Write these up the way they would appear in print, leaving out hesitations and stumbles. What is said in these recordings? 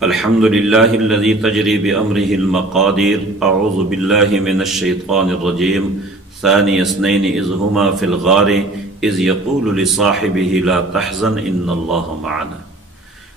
الحمد لله الذي تجري بأمره المقادير. أعوذ بالله من الشيطان الرجيم. ثاني اثنين إذ هما في الغار إذ يقول لصاحبه لا تحزن إن الله معنا.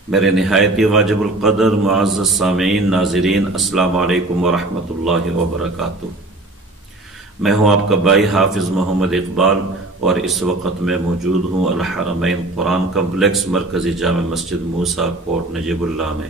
میرے نہایت واجب القدر معزز سامعین ناظرین، السلام علیکم ورحمۃ اللہ وبرکاتہ. میں ہوں آپ کا بھائی حافظ محمد اقبال اور اس وقت میں موجود ہوں الحرمین قرآن کمپلیکس مرکزی جامع مسجد موسیٰ کوٹ نجیب اللہ میں.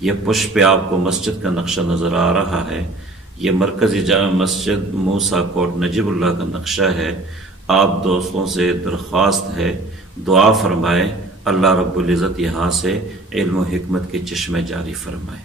یہ پشپ پہ آپ کو مسجد کا نقشہ نظر آ رہا ہے. یہ مرکزی جامع مسجد موسیٰ کوٹ نجیب اللہ کا نقشہ ہے. آپ دوستوں سے درخواست ہے دعا فرمائیں، اللہ رب العزت یہاں سے علم و حکمت کے چشمے جاری فرمائے،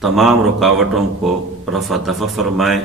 تمام رکاوٹوں کو رفع دفع فرمائے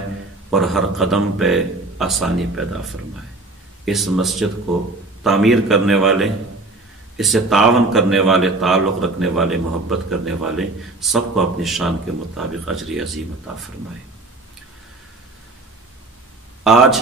اور ہر قدم پہ آسانی پیدا فرمائے. اس مسجد کو تعمیر کرنے والے، اس سے تعاون کرنے والے، تعلق رکھنے والے، محبت کرنے والے سب کو اپنی شان کے مطابق اجر عظیم عطا فرمائے. آج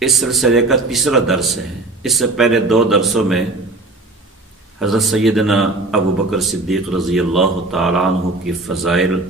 اس سلسلے کا تیسرا درس ہے. اس سے پہلے 2 درسوں میں حضرت سیدنا ابو بکر صدیق رضی اللہ تعالیٰ عنہ کی فضائل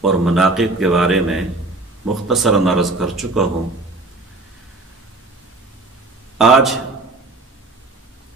اور مناقب کے بارے میں مختصراً عرض کر چکا ہوں. آج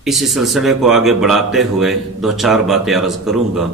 اسی سلسلے کو آگے بڑھاتے ہوئے 2-4 باتیں عرض کروں گا.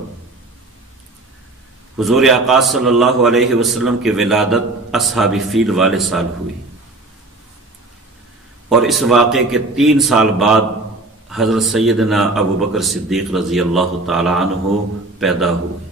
حضور آقا صلی اللہ علیہ وسلم کی ولادت اصحاب فیل والے سال ہوئی اور اس واقعے کے 3 سال بعد حضرت سیدنا ابو بکر صدیق رضی اللہ تعالی عنہ پیدا ہوئے.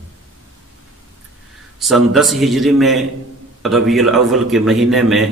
سن 10 ہجری میں ربیع الاول کے مہینے میں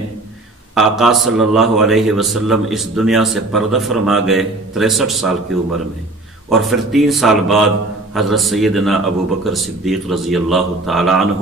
آقا صلی اللہ علیہ وسلم اس دنیا سے پردہ فرما گئے 63 سال کی عمر میں، اور پھر 3 سال بعد حضرت سیدنا ابو بکر صدیق رضی اللہ تعالی عنہ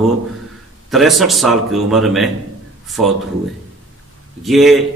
63 سال کی عمر میں فوت ہوئے. یہ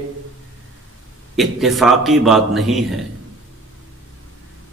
اتفاقی بات نہیں ہے،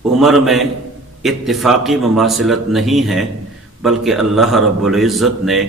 عمر میں اتفاقی مماثلت نہیں ہے، بلکہ اللہ رب العزت نے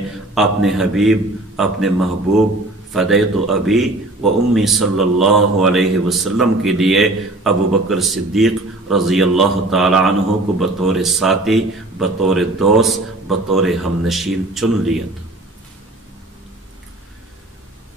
اپنے حبیب، اپنے محبوب فدیت ابی و امی صلی اللہ علیہ وسلم کے لیے ابو بکر صدیق رضی اللہ تعالی عنہ کو بطور ساتھی، بطور دوست، بطور ہمنشین چن لیا تھا.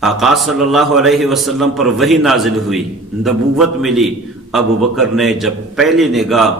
آقا صلی اللہ علیہ وسلم پر وحی نازل ہوئی، نبوت ملی. ابو بکر نے جب پہلی نگاہ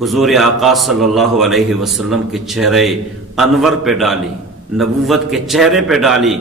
حضور آقا صلی اللہ علیہ وسلم کے چہرے انور پہ ڈالی، نبوت کے چہرے پہ ڈالی،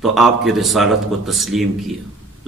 تو آپ کی رسالت کو تسلیم کیا.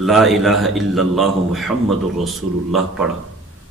لا الہ الا اللہ محمد الرسول اللہ پڑھا.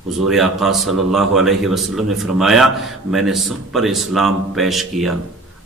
حضور آقا صلی اللہ علیہ وسلم نے فرمایا میں نے سب پر اسلام پیش کیا،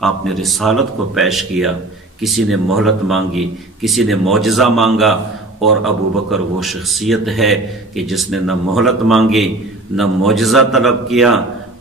آپ نے رسالت کو پیش کیا. کسی نے مہلت مانگی، کسی نے معجزہ مانگا، اور ابو بکر وہ شخصیت ہے کہ جس نے نہ مہلت مانگی نہ معجزہ طلب کیا،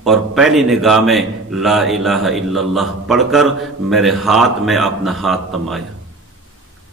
اور پہلی نگاہ میں لا الہ الا اللہ پڑھ کر میرے ہاتھ میں اپنا ہاتھ تھمایا.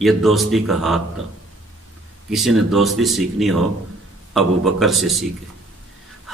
یہ دوستی کا ہاتھ تھا. کسی نے دوستی سیکھنی ہو ابو بکر سے سیکھے،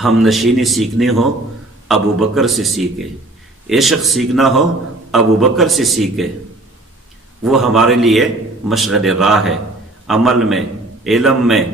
ہم نشینی سیکھنی ہو ابو بکر سے سیکھے، عشق سیکھنا ہو ابو بکر سے سیکھے. وہ ہمارے لیے مشغل راہ ہے، عمل میں، علم میں،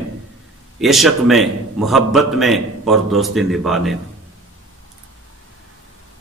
عشق میں، محبت میں اور دوستی نبھانے میں.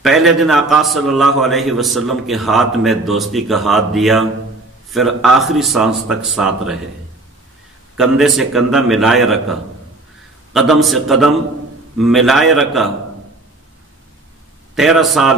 پہلے دن آقا صلی اللہ علیہ وسلم کے ہاتھ میں دوستی کا ہاتھ دیا، پھر آخری سانس تک ساتھ رہے، کندھے سے کندھا ملائے رکھا، قدم سے قدم ملائے رکھا. 13 سال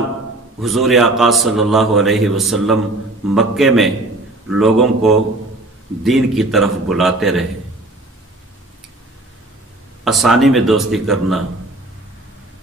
حضور آقا صلی اللہ علیہ وسلم مکے میں لوگوں کو دین کی طرف بلاتے رہے. آسانی میں دوستی کرنا،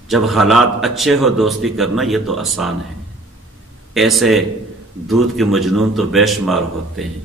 جب حالات اچھے ہو دوستی کرنا یہ تو آسان ہے. ایسے دودھ کے مجنون تو بے شمار ہوتے ہیں.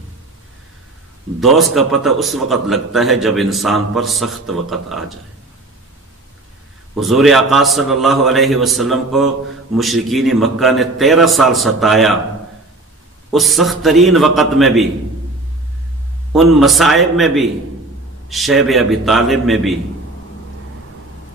دوست کا پتہ اس وقت لگتا ہے جب انسان پر سخت وقت آ جائے. حضور آقا صلی اللہ علیہ وسلم کو مشرکین مکہ نے 13 سال ستایا. اس سخت ترین وقت میں بھی، ان مصائب میں بھی، شیب ابی طالب میں بھی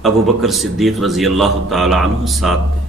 ابو بکر صدیق رضی اللہ تعالی عنہ ساتھ تھے.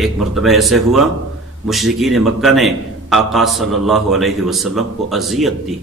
ایک مرتبہ ایسے ہوا مشرکین مکہ نے آقا صلی اللہ علیہ وسلم کو اذیت دی،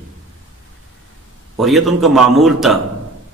اور یہ تو ان کا معمول تھا.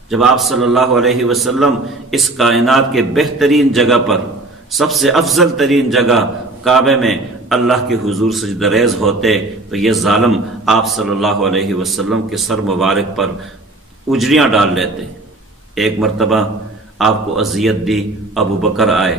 جب آپ صلی اللہ علیہ وسلم اس کائنات کے بہترین جگہ پر، سب سے افضل ترین جگہ کعبے میں اللہ کے حضور سجدہ ریز ہوتے تو یہ ظالم آپ صلی اللہ علیہ وسلم کے سر مبارک پر اجریاں ڈال لیتے۔ ایک مرتبہ آپ کو اذیت دی، ابو بکر آئے،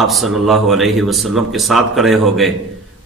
آپ صلی اللہ علیہ وسلم کے ساتھ کھڑے ہو گئے،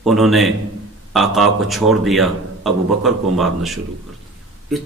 انہوں نے آقا کو چھوڑ دیا، ابو بکر کو مارنا شروع کر دیا،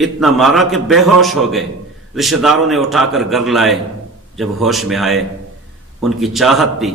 اتنا مارا کہ بے ہوش ہو گئے۔ رشتہ داروں نے اٹھا کر گھر لائے، جب ہوش میں آئے ان کی چاہت تھی،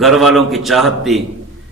گھر والوں کی چاہت تھی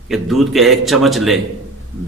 کہ دودھ کے ایک چمچ لے،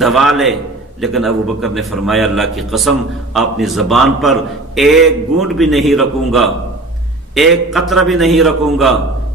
دوا لے، لیکن ابو بکر نے فرمایا اللہ کی قسم اپنی زبان پر ایک گھونٹ بھی نہیں رکھوں گا، ایک قطرہ بھی نہیں رکھوں گا،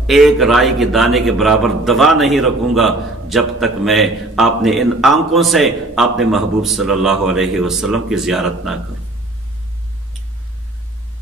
ایک رائی کے دانے کے برابر دوا نہیں رکھوں گا جب تک میں اپنے ان آنکھوں سے اپنے محبوب صلی اللہ علیہ وسلم کی زیارت نہ کروں۔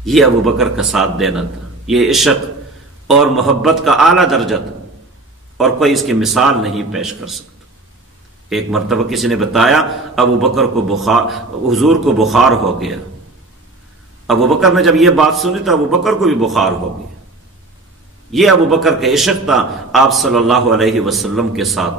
یہ ابو بکر کا ساتھ دینا تھا، یہ عشق اور محبت کا اعلیٰ درجہ تھا، اور کوئی اس کی مثال نہیں پیش کر سکتا۔ ایک مرتبہ کسی نے بتایا ابو بکر کو حضور کو بخار ہو گیا۔ ابو بکر نے جب یہ بات سنی تو ابو بکر کو بھی بخار ہو گیا۔ یہ ابو بکر کا عشق تھا آپ صلی اللہ علیہ وسلم کے ساتھ،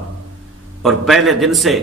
اور پہلے دن سے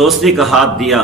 دوستی کا ہاتھ دیا،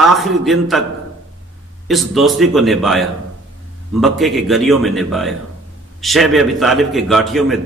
آخری دن تک اس دوستی کو نبھایا، مکے کے گلیوں میں نبھایا، شیب ابی طالب کے گاٹھیوں میں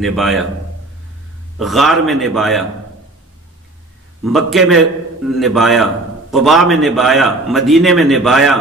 نبھایا، غار میں نبھایا، مکے میں نبھایا، قباء میں نبھایا، مدینے میں نبھایا،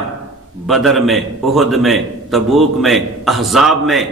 بدر میں، احد میں، تبوک میں، احزاب میں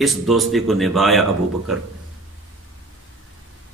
اس دوستی کو نبھایا ابو بکر۔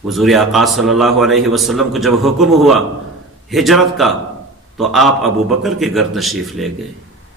حضور آقا صلی اللہ علیہ وسلم کو جب حکم ہوا ہجرت کا تو آپ ابو بکر کے گھر تشریف لے گئے۔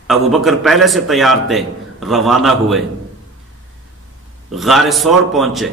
ابو بکر پہلے سے تیار تھے، روانہ ہوئے، غار ثور پہنچے،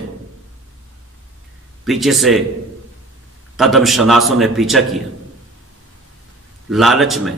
پیچھے سے قدم شناسوں نے پیچھا کیا لالچ میں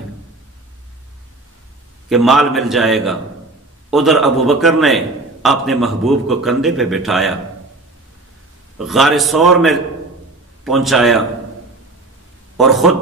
کہ مال مل جائے گا۔ ادھر ابو بکر نے اپنے محبوب کو کندھے پہ بٹھایا، غار ثور میں پہنچایا، اور خود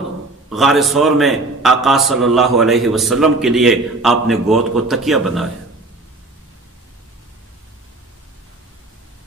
غار ثور میں آقا صلی اللہ علیہ وسلم کے لیے آپ نے گود کو تکیہ بنایا۔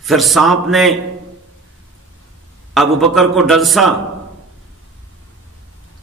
پھر سانپ نے ابو بکر کو ڈنسا،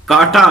کاٹا،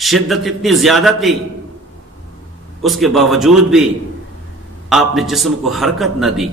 شدت اتنی زیادہ تھی، اس کے باوجود بھی آپ نے جسم کو حرکت نہ دی،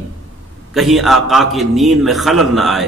کہیں آقا کی نیند میں خلل نہ آئے،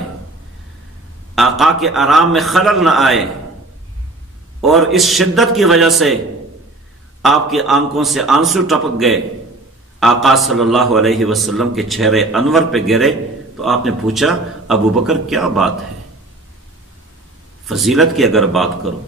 آقا کے آرام میں خلل نہ آئے، اور اس شدت کی وجہ سے آپ کی آنکھوں سے آنسو ٹپک گئے، آقا صلی اللہ علیہ وسلم کے چہرے انور پہ گرے۔ تو آپ نے پوچھا ابو بکر کیا بات ہے؟ فضیلت کی اگر بات کرو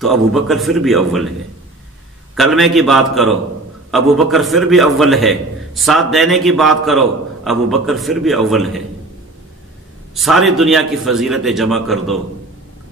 تو ابو بکر پھر بھی اول ہے، کلمے کی بات کرو ابو بکر پھر بھی اول ہے، ساتھ دینے کی بات کرو ابو بکر پھر بھی اول ہے، ساری دنیا کی فضیلتیں جمع کر دو،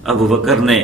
ابو بکر نے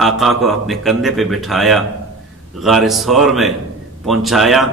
آقا کو اپنے کندھے پہ بٹھایا، غار ثور میں پہنچایا۔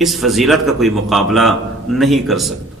اس فضیلت کا کوئی مقابلہ نہیں کر سکتا،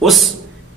اس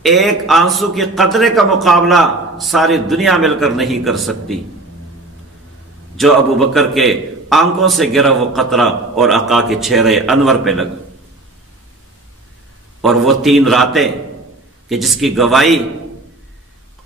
ایک آنسو کے قطرے کا مقابلہ ساری دنیا مل کر نہیں کر سکتی جو ابو بکر کے آنکھوں سے گرا وہ قطرہ اور آقا کے چہرے انور پہ لگا۔ اور وہ 3 راتیں کہ جس کی گواہی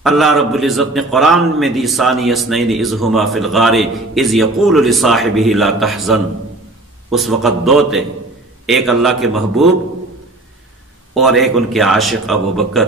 اللہ رب العزت نے قرآن میں دی، ثانی اثنین اذ ہما فی الغار اذ یقول لصاحبہ لا تحزن، اس وقت 2 تھے، ایک اللہ کے محبوب اور ایک ان کے عاشق ابو بکر۔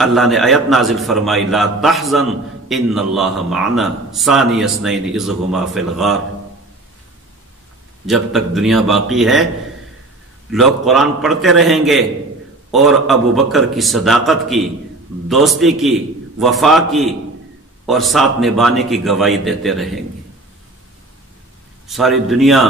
اللہ نے آیت نازل فرمائی لا تحزن ان اللہ معنا ثانی اثنین اذ ہما فی الغار۔ جب تک دنیا باقی ہے لوگ قرآن پڑھتے رہیں گے اور ابو بکر کی صداقت کی، دوستی کی، وفا کی اور ساتھ نبھانے کی گواہی دیتے رہیں گے۔ ساری دنیا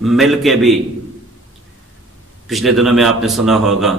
مل کے بھی، پچھلے دنوں میں آپ نے سنا ہوگا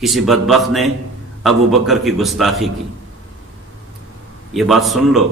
کسی بدبخت نے ابو بکر کی گستاخی کی، یہ بات سن لو،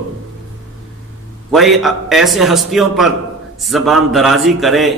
کوئی ایسے ہستیوں پر زبان درازی کرے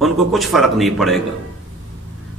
ان کو کچھ فرق نہیں پڑے گا،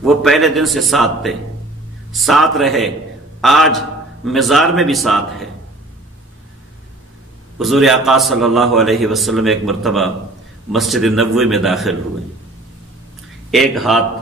وہ پہلے دن سے ساتھ تھے، ساتھ رہے، آج مزار میں بھی ساتھ ہے۔ حضور آقا صلی اللہ علیہ وسلم ایک مرتبہ مسجد نبوی میں داخل ہوئے، ایک ہاتھ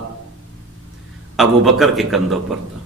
ابو بکر کے کندھوں پر تھا،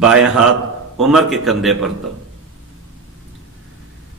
بائیں ہاتھ عمر کے کندھے پر تھا۔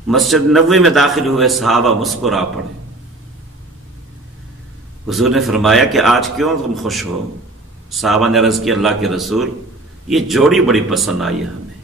مسجد نبوی میں داخل ہوئے، صحابہ مسکرا پڑے۔ حضور نے فرمایا کہ آج کیوں تم خوش ہو؟ صحابہ نے عرض کی اللہ کے رسول، یہ جوڑی بڑی پسند آئی ہمیں،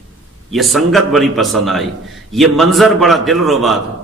یہ سنگت بڑی پسند آئی، یہ منظر بڑا دل ربا تھا۔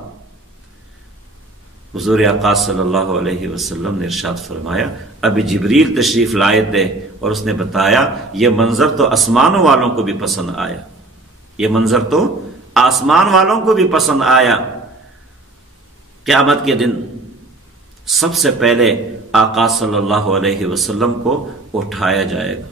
حضور آقا صلی اللہ علیہ وسلم نے ارشاد فرمایا، ابھی جبریل تشریف لائے تھے اور اس نے بتایا یہ منظر تو آسمانوں والوں کو بھی پسند آیا، یہ منظر تو آسمان والوں کو بھی پسند آیا۔ قیامت کے دن سب سے پہلے آقا صلی اللہ علیہ وسلم کو اٹھایا جائے گا۔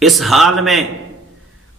اس حال میں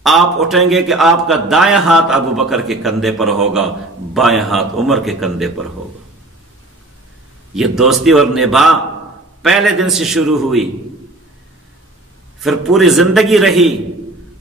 آپ اٹھیں گے کہ آپ کا دائیں ہاتھ ابو بکر کے کندھے پر ہوگا، بائیں ہاتھ عمر کے کندھے پر ہوگا۔ یہ دوستی اور نباہ پہلے دن سے شروع ہوئی، پھر پوری زندگی رہی،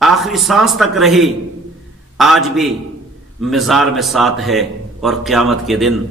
آخری سانس تک رہی، آج بھی مزار میں ساتھ ہے، اور قیامت کے دن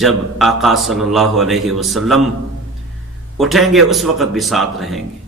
جب آقا صلی اللہ علیہ وسلم اٹھیں گے اس وقت بھی ساتھ رہیں گے۔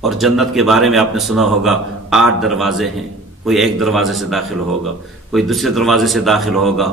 اور جنت کے بارے میں آپ نے سنا ہوگا 8 دروازے ہیں، کوئی ایک دروازے سے داخل ہوگا، کوئی دوسرے دروازے سے داخل ہوگا۔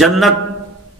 جنت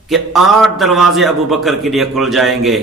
کے 8 دروازے ابو بکر کے لیے کھل جائیں گے،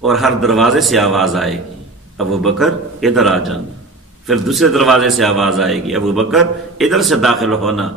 اور ہر دروازے سے آواز آئے گی، ابو بکر ادھر آ جانا۔ پھر دوسرے دروازے سے آواز آئے گی، ابو بکر ادھر سے داخل ہونا۔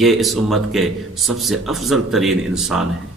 یہ اس امت کے سب سے افضل ترین انسان ہیں،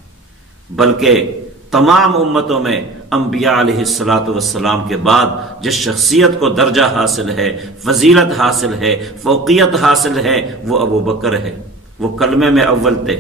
بلکہ تمام امتوں میں انبیاء علیہ الصلاۃ والسلام کے بعد جس شخصیت کو درجہ حاصل ہے، فضیلت حاصل ہے، فوقیت حاصل ہے، وہ ابو بکر ہے۔ وہ کلمے میں اول تھے،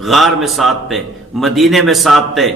غار میں ساتھ تھے، مدینے میں ساتھ تھے،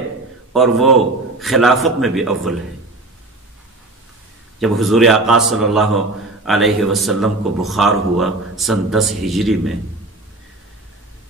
اور وہ خلافت میں بھی اول ہے۔ جب حضور آقا صلی اللہ علیہ وسلم کو بخار ہوا سن 10 ہجری میں،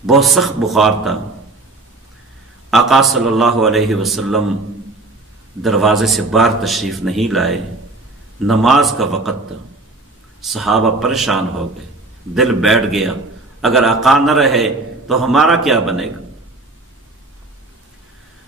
بہت سخت بخار تھا، آقا صلی اللہ علیہ وسلم دروازے سے باہر تشریف نہیں لائے، نماز کا وقت تھا، صحابہ پریشان ہو گئے، دل بیٹھ گیا، اگر آقا نہ رہے تو ہمارا کیا بنے گا؟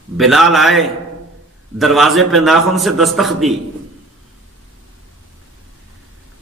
بلال آئے، دروازے پہ ناخن سے دستک دی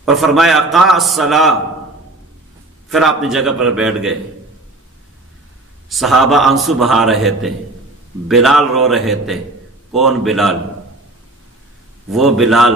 اور فرمایا آقا الصلاۃ، پھر اپنی جگہ پر بیٹھ گئے۔ صحابہ آنسو بہا رہے تھے، بلال رو رہے تھے۔ کون بلال؟ وہ بلال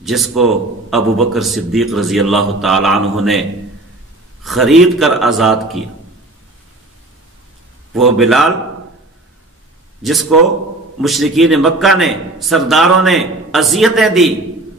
جس کو ابو بکر صدیق رضی اللہ تعالی عنہ نے خرید کر آزاد کیا، وہ بلال جس کو مشرکین مکہ نے، سرداروں نے اذیتیں دی،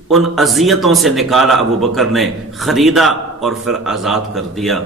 ان اذیتوں سے نکالا ابو بکر نے، خریدا اور پھر آزاد کر دیا۔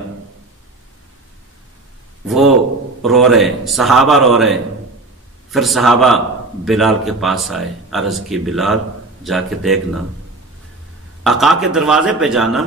وہ رو رہے، صحابہ رو رہے۔ پھر صحابہ بلال کے پاس آئے، عرض کی بلال جا کے دیکھنا، آقا کے دروازے پہ جانا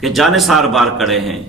کہ جانثار بار کڑے ہیں،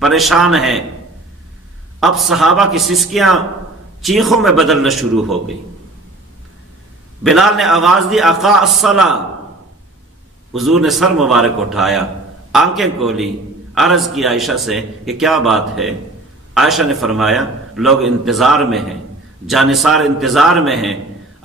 پریشان ہیں۔ اب صحابہ کی سسکیاں چیخوں میں بدلنا شروع ہو گئی۔ بلال نے آواز دی آقا الصلاۃ، حضور نے سر مبارک اٹھایا، آنکھیں کھولی، عرض کی عائشہ سے کہ کیا بات ہے؟ عائشہ نے فرمایا لوگ انتظار میں ہیں، جانثار انتظار میں ہیں۔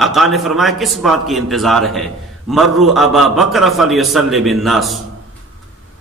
آقا نے فرمایا کس بات کی انتظار ہے؟ مروا ابا بکر فلیصلی بالناس،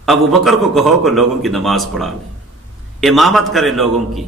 ابو بکر کو کہو کہ لوگوں کی نماز پڑھا لے، امامت کرے لوگوں کی،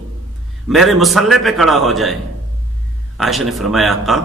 میرے مصلی پہ کھڑا ہو جائے۔ عائشہ نے فرمایا آقا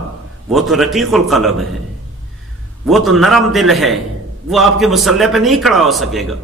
وہ تو رقیق القلب ہے، وہ تو نرم دل ہے، وہ آپ کے مصلی پہ نہیں کھڑا ہو سکے گا۔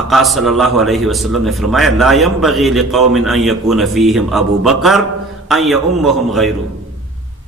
آقا صلی اللہ علیہ وسلم نے فرمایا لا ينبغي لقوم ان يكون فيهم ابو بکر ان يؤمهم غيره،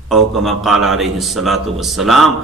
او كما قال علیہ الصلوۃ والسلام،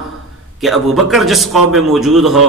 کہ ابو بکر جس قوم میں موجود ہو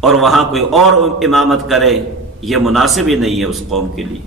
اور وہاں کوئی اور امامت کرے، یہ مناسب ہی نہیں ہے اس قوم کے لیے۔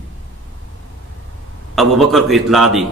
ابو بکر کو اطلاع دی،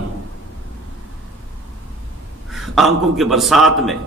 آنکھوں کی برسات میں،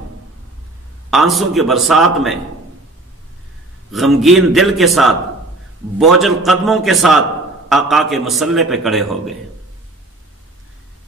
آنسوں کی برسات میں، غمگین دل کے ساتھ، بوجھل قدموں کے ساتھ آقا کے مصلی پہ کھڑے ہو گئے۔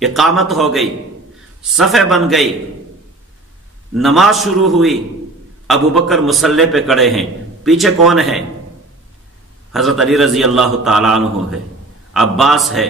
اقامت ہو گئی، صفیں بن گئی، نماز شروع ہوئی۔ ابو بکر مصلی پہ کھڑے ہیں، پیچھے کون ہیں؟ حضرت علی رضی اللہ تعالیٰ عنہ ہے، عباس ہے،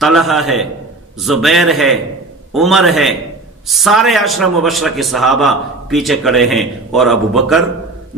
طلحہ ہے، زبیر ہے، عمر ہے، سارے عشرہ مبشرہ کے صحابہ پیچھے کھڑے ہیں، اور ابو بکر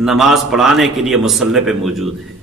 نماز پڑھانے کے لیے مصلی پہ موجود ہے۔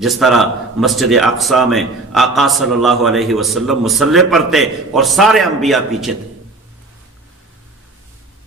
جس طرح مسجد اقصی میں آقا صلی اللہ علیہ وسلم مصلی پر تھے اور سارے انبیاء پیچھے تھے،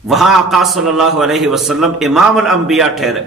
وہاں آقا صلی اللہ علیہ وسلم امام الانبیاء ٹھہرے،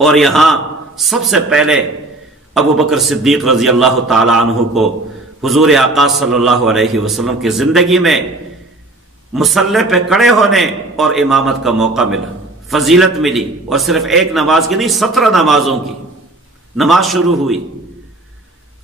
اور یہاں سب سے پہلے ابو بکر صدیق رضی اللہ تعالی عنہ کو حضور آقا صلی اللہ علیہ وسلم کی زندگی میں مصلی پہ کھڑے ہونے اور امامت کا موقع ملا، فضیلت ملی، اور صرف ایک نماز کی نہیں 17 نمازوں کی نماز شروع ہوئی۔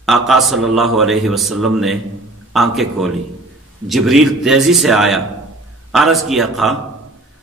آقا صلی اللہ علیہ وسلم نے آنکھیں کھولی، جبریل تیزی سے آیا، عرض کیا آقا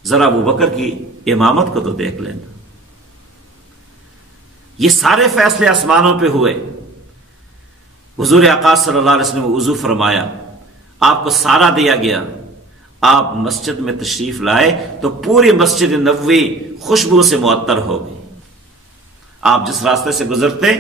ذرا ابو بکر کی امامت کو تو دیکھ لینا۔ یہ سارے فیصلے آسمانوں پہ ہوئے۔ حضور آقا صلی اللہ علیہ وسلم وضو فرمایا، آپ کو سارا دیا گیا، آپ مسجد میں تشریف لائے تو پوری مسجد نبوی خوشبو سے معطر ہو گئی۔ آپ جس راستے سے گزرتے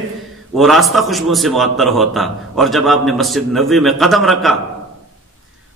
وہ راستہ خوشبو سے معطر ہوتا، اور جب آپ نے مسجد نبوی میں قدم رکھا،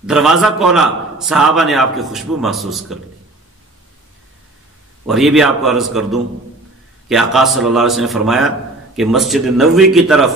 دروازہ کھولا، صحابہ نے آپ کی خوشبو محسوس کر لی۔ اور یہ بھی آپ کو عرض کر دوں کہ آقا صلی اللہ علیہ وسلم نے فرمایا کہ مسجد نبوی کی طرف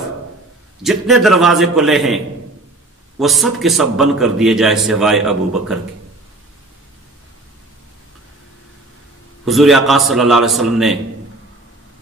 جتنے دروازے کھلے ہیں وہ سب کے سب بند کر دیے جائے سوائے ابو بکر کے۔ حضور آقا صلی اللہ علیہ وسلم نے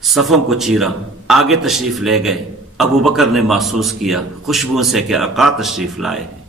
صفوں کو چیرا، آگے تشریف لے گئے، ابو بکر نے محسوس کیا خوشبو سے کہ آقا تشریف لائے ہیں،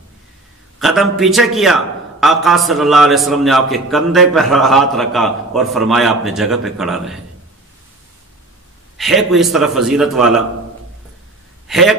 قدم پیچھے کیا، آقا صلی اللہ علیہ وسلم نے آپ کے کندھے پہ ہاتھ رکھا اور فرمایا اپنے جگہ پہ کھڑا رہے۔ ہے کوئی اس طرح فضیلت والا؟ ہے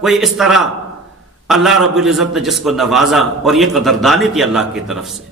کوئی اس طرح اللہ رب العزت نے جس کو نوازا؟ اور یہ قدردانی تھی اللہ کی طرف سے۔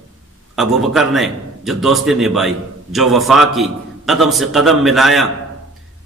ابو بکر نے جو دوستی نبھائی، جو وفا کی، قدم سے قدم ملایا،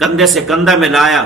کندھے سے کندھا ملایا،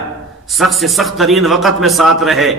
سخت سے سخت ترین وقت میں ساتھ رہے،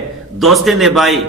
دوستی نبھائی،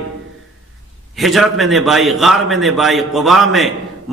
ہجرت میں نبھائی، غار میں نبھائی، قباء میں،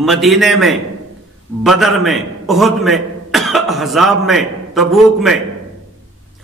مدینے میں، بدر میں، احد میں، احزاب میں، تبوک میں،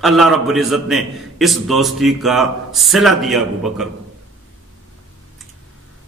اللہ رب العزت نے اس دوستی کا صلہ دیا ابو بکر کو،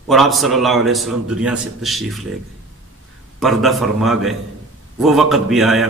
اور آپ صلی اللہ علیہ وسلم دنیا سے تشریف لے گئے، پردہ فرما گئے۔ وہ وقت بھی آیا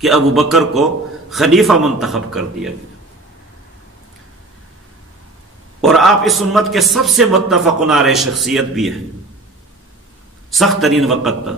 کہ ابو بکر کو خلیفہ منتخب کر دیا گیا، اور آپ اس امت کے سب سے متفق علیہ شخصیت بھی ہیں۔ سخت ترین وقت تھا،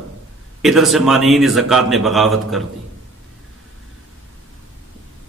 ادھر سے مانعین زکوٰۃ نے بغاوت کر دی،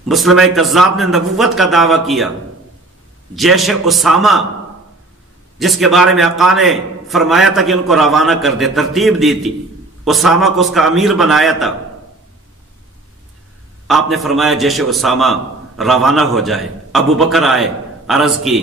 مسلمہ کذاب نے نبوت کا دعویٰ کیا، جیش اسامہ جس کے بارے میں آقا نے فرمایا تھا کہ ان کو روانہ کر دے، ترتیب دی تھی، اسامہ کو اس کا امیر بنایا تھا، آپ نے فرمایا جیش اسامہ روانہ ہو جائے۔ ابو بکر آئے، عرض کی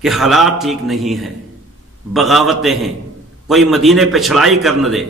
کہ حالات ٹھیک نہیں ہیں، بغاوتیں ہیں، کوئی مدینے پہ چڑھائی کر نہ دے۔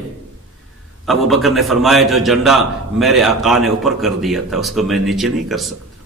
ابو بکر نے فرمایا جو جھنڈا میرے آقا نے اوپر کر دیا تھا اس کو میں نیچے نہیں کر سکتا،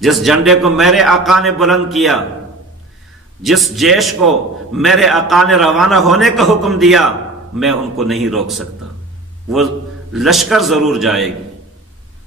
جس جھنڈے کو میرے آقا نے بلند کیا، جس جیش کو میرے آقا نے روانہ ہونے کا حکم دیا، میں ان کو نہیں روک سکتا، وہ لشکر ضرور جائے گی۔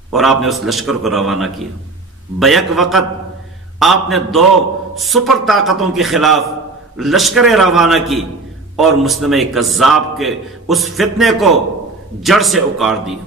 اور آپ نے اس لشکر کو روانہ کیا۔ بیک وقت آپ نے 2 سپر طاقتوں کے خلاف لشکریں روانہ کی اور مسلمہ کذاب کے اس فتنے کو جڑ سے اکاڑ دیا۔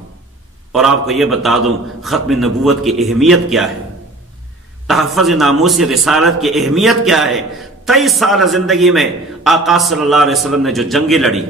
اور آپ کو یہ بتا دوں ختم نبوت کی اہمیت کیا ہے، تحفظ ناموس رسالت کی اہمیت کیا ہے۔ 23 سال زندگی میں آقا صلی اللہ علیہ وسلم نے جو جنگیں لڑی،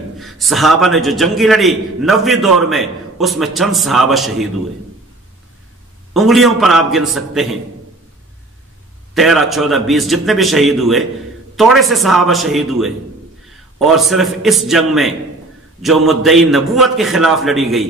صحابہ نے جو جنگیں لڑی 90 دور میں، اس میں چند صحابہ شہید ہوئے، انگلیوں پر آپ گن سکتے ہیں، 13 14 20 جتنے بھی شہید ہوئے، تھوڑے سے صحابہ شہید ہوئے۔ اور صرف اس جنگ میں جو مدعی نبوت کے خلاف لڑی گئی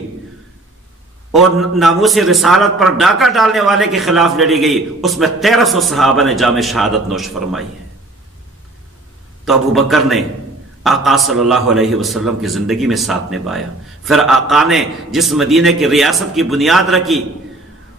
اور ناموس رسالت پر ڈاکہ ڈالنے والے کے خلاف لڑی گئی، اس میں 1300 صحابہ نے جام شہادت نوش فرمائی ہے۔ تو ابو بکر نے آقا صلی اللہ علیہ وسلم کی زندگی میں ساتھ نبھایا۔ پھر آقا نے جس مدینے کی ریاست کی بنیاد رکھی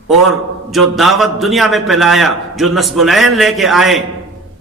اور جو دعوت دنیا میں پھیلایا، جو نصب العین لے کے آئے،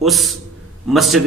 اس مسجد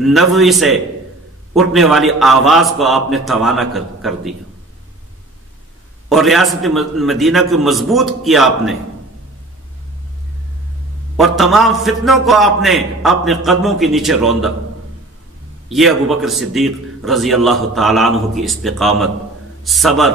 نبوی سے اٹھنے والی آواز کو آپ نے توانا کر دیا۔ اور ریاست مدینہ کو مضبوط کیا آپ نے، اور تمام فتنوں کو آپ نے اپنے قدموں کے نیچے روندا۔ یہ ابو بکر صدیق رضی اللہ تعالیٰ عنہ کی استقامت، صبر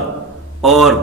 اور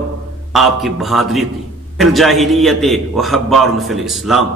آپ کی بہادری تھی۔ فی الجاہلیت وحبار فی الاسلام،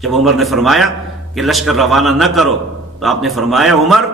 جب عمر نے فرمایا کہ لشکر روانہ نہ کرو تو آپ نے فرمایا عمر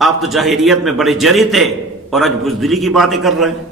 آپ تو جاہلیت میں بڑے جری تھے اور آج بزدلی کی باتیں کر رہے ہیں،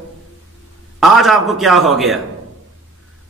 آج آپ کو کیا ہو گیا؟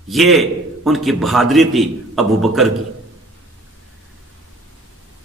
یہ ان کی بہادری تھی ابو بکر کی۔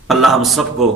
اللہ ہم سب کو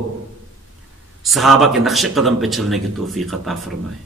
صحابہ کے نقش قدم پہ چلنے کی توفیق عطا فرمائے۔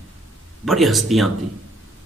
بڑی ہستیاں تھیں،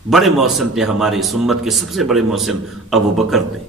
بڑے محسن تھے، ہماری اس امت کے سب سے بڑے محسن ابو بکر تھے۔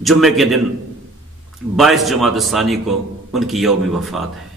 جمعے کے دن 22 جمادی الثانی کو ان کی یوم وفات ہے،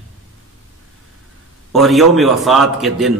اور یوم وفات کے دن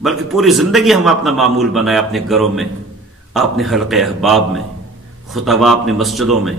بلکہ پوری زندگی ہم اپنا معمول بنائے، اپنے گھروں میں، اپنے حلقے احباب میں، خطبہ اپنے مسجدوں میں،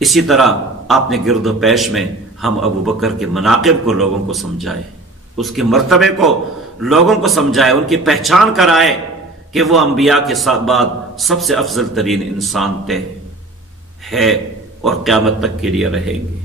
اسی طرح اپنے گرد و پیش میں ہم ابو بکر کے مناقب کو لوگوں کو سمجھائے، اس کے مرتبے کو لوگوں کو سمجھائے، ان کی پہچان کرائے کہ وہ انبیاء کے بعد سب سے افضل ترین انسان تھے، ہے اور قیامت تک کے لیے رہیں گے۔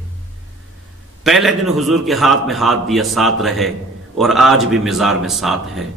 پہلے دن حضور کے ہاتھ میں ہاتھ دیا، ساتھ رہے، اور آج بھی مزار میں ساتھ ہے۔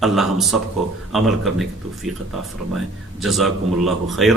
اللہ ہم سب کو عمل کرنے کی توفیق عطا فرمائے۔ جزاکم اللہ خیر۔